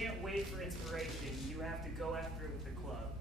can't wait for inspiration. You have to go after it with the club.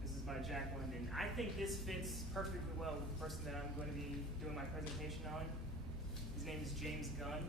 This is by Jack London. I think this fits perfectly well with the person that I'm going to be doing my presentation on. His name is James Gunn.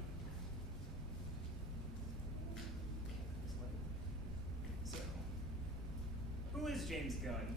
So, who is James Gunn?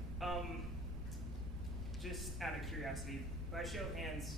Just out of curiosity, by show of hands,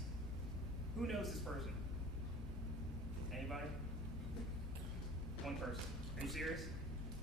who knows this person? Anybody? One person. Are you serious?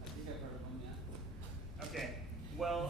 I think I've heard of him, yeah. Okay. Well,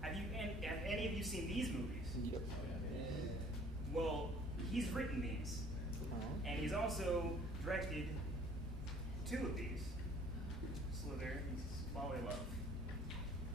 have any of you seen these movies? Yep. Well, he's written these, and he's also directed 2 of these. Slither and Smalley Love.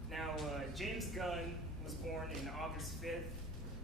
Now, James Gunn was born in August 5th,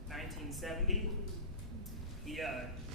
1970. He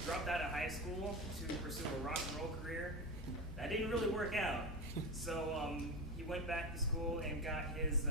dropped out of high school to pursue a rock and roll career. That didn't really work out. So he went back to school and got his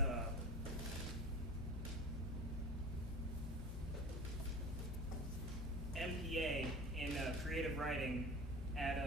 MPA in creative writing at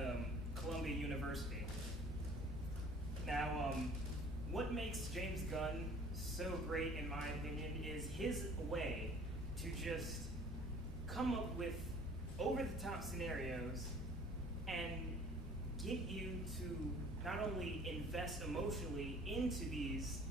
Columbia University. Now, what makes James Gunn so great, in my opinion, is his way to just come up with over-the-top scenarios and get you to not only invest emotionally into these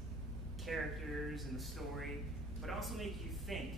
characters and the story, but also make you think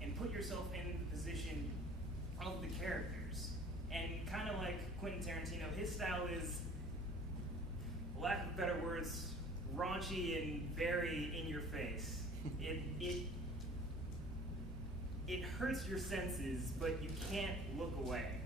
and put yourself in the position of the characters. And kind of like Quentin Tarantino, his style is, for lack of better words, raunchy and very in your face. It hurts your senses, but you can't look away.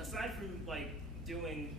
Aside from like doing,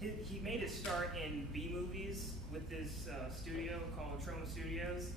he made his start in B movies with this studio called Troma Studios,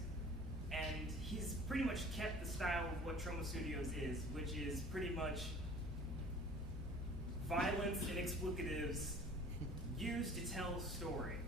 and he's pretty much kept the style of what Troma Studios is, which is pretty much violence and explicatives used to tell a story.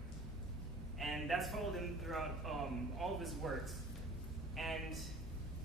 And that's followed him throughout all of his works. And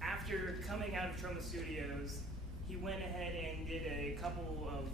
after coming out of Troma Studios, he went ahead and did a couple of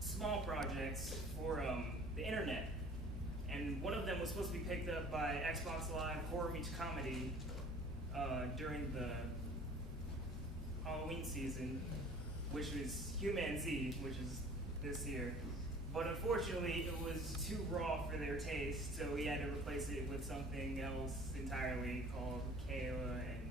small projects for the internet. And one of them was supposed to be picked up by Xbox Live Horror Meets Comedy during the Halloween season, which was Human Z, which is this year. But unfortunately, it was too raw for their taste, so we had to replace it with something else entirely called Kayla and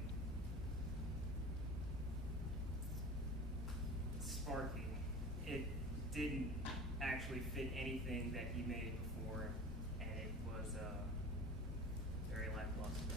Sparky. It didn't actually fit anything that he made before, and it was very lackluster.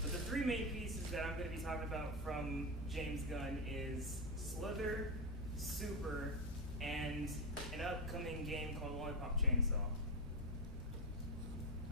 But the 3 main pieces that I'm going to be talking about from James Gunn is Slither, Super, and an upcoming game called Lollipop Chainsaw.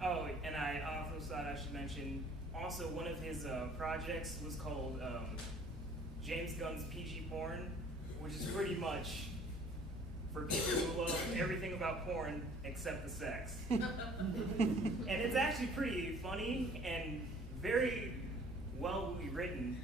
Oh, and I also thought I should mention, also one of his projects was called James Gunn's PG Porn, which is pretty much for people who love everything about porn except the sex. And it's actually pretty funny and very well written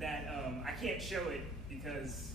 that I can't show it because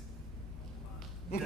the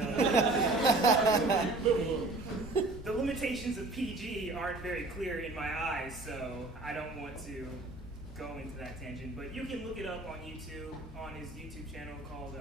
limitations of PG aren't very clear in my eyes, so I don't want to go into that tangent. But you can look it up on YouTube, on his YouTube channel called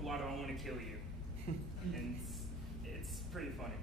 Why Do I Want to Kill You? And it's pretty funny.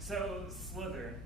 So, Slither.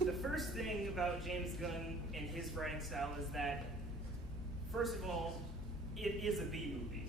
The first thing about James Gunn and his writing style is that, first of all, it is a B movie.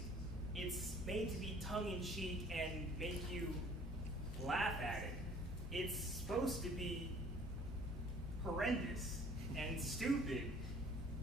It's made to be tongue-in-cheek and make you laugh at it. It's supposed to be horrendous and stupid,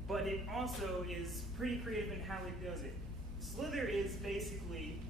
but it also is pretty creative in how it does it. Slither is basically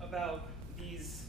about these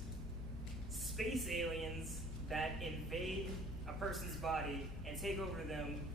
space aliens that invade a person's body and take over them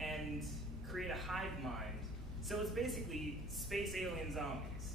and create a hive mind. So it's basically space alien zombies.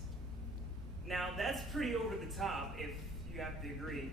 Now that's pretty over the top, if you have to agree.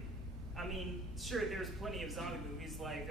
I mean, sure, there's plenty of zombie movies like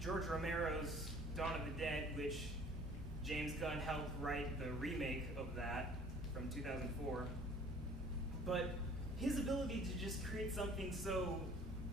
George Romero's Dawn of the Dead, which James Gunn helped write the remake of that from 2004. But his ability to just create something so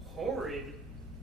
horrid,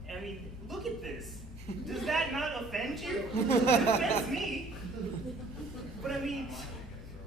I mean, look at this. Does that not offend you? It offends me. But I mean,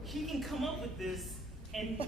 he can come up with this and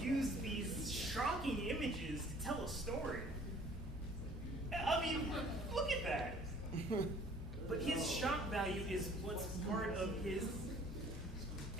use these shocking images to tell a story. I mean, look at that. But his shock value is what's part of his,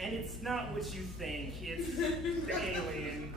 and it's not what you think, it's the alien.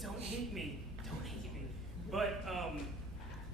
Don't hate me, don't hate me. But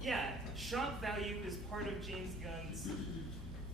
yeah, shock value is part of James Gunn's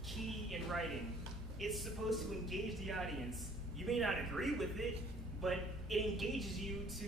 key in writing. It's supposed to engage the audience. You may not agree with it, but it engages you to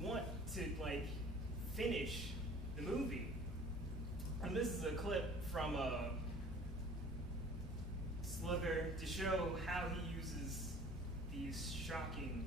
want to like finish the movie. And this is a clip from Slither to show how he uses these shocking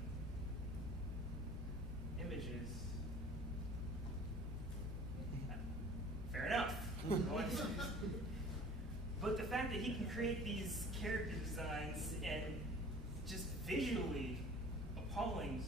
images. Fair enough. But the fact that he can create these character designs and just visually appalling,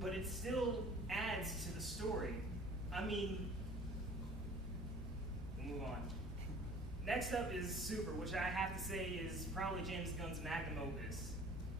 but it still adds to the story. I mean, we'll move on. Next up is Super, which I have to say is probably James Gunn's magnum opus.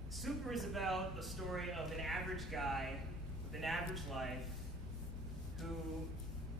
Super is about the story of an average guy with an average life who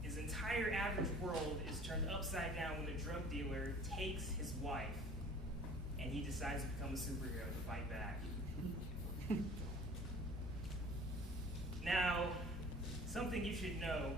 his entire average world is turned upside down when a drug dealer takes his wife, and he decides to become a superhero to fight back. Now, something you should know,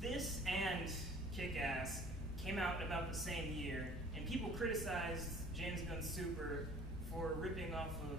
this and Kick-Ass came out about the same year, and people criticized James Gunn's Super for ripping off of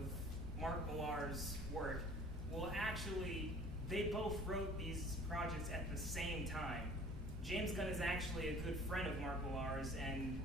Mark Millar's work. Well, actually, they both wrote these projects at the same time. James Gunn is actually a good friend of Mark Millar's, and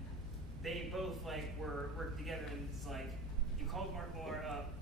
they both worked together, and it's like, you called Mark Millar up,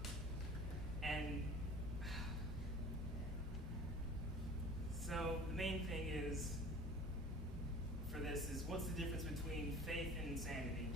and so the main thing is, for this, is what's the difference between faith and insanity?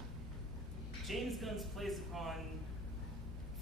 James Gunn's plays upon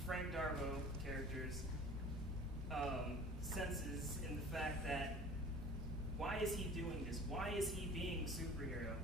Frank Darbo character's senses in the fact that, why is he doing this? Why is he being a superhero?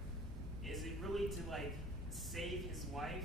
Is it really to like save his wife?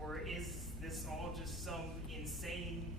Or is this all just some insane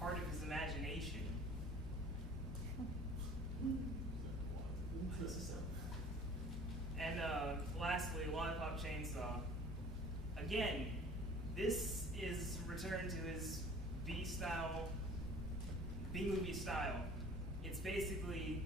part of his imagination? And lastly, Lollipop Chainsaw. Again, this is a return to his B-movie style. It's basically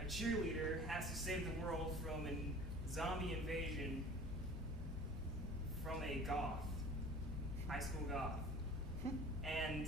a cheerleader has to save the world from a zombie invasion from a goth, high school goth. And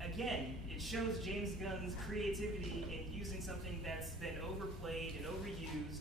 again, it shows James Gunn's creativity in using something that's been overplayed and overused,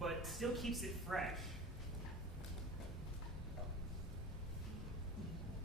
but still keeps it fresh.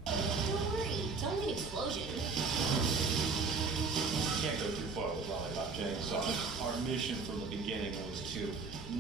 Don't worry, it's only an explosion. Can't go too far with Lollipop Chainsaw. Our mission from the beginning was to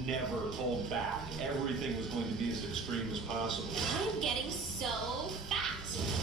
never hold back. Everything was going to be as extreme as possible. I'm getting so fat.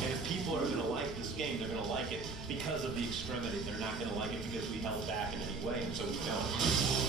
And if people are going to like this game, they're going to like it because of the extremity. They're not going to like it because we held back in any way, and so we don't.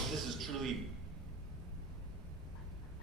This is truly...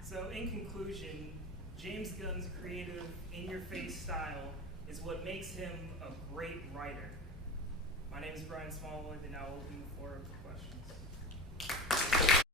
So in conclusion, James Gunn's creative, in-your-face style is what makes him a great writer. My name is Brian Smallwood, and I'll open the floor for questions.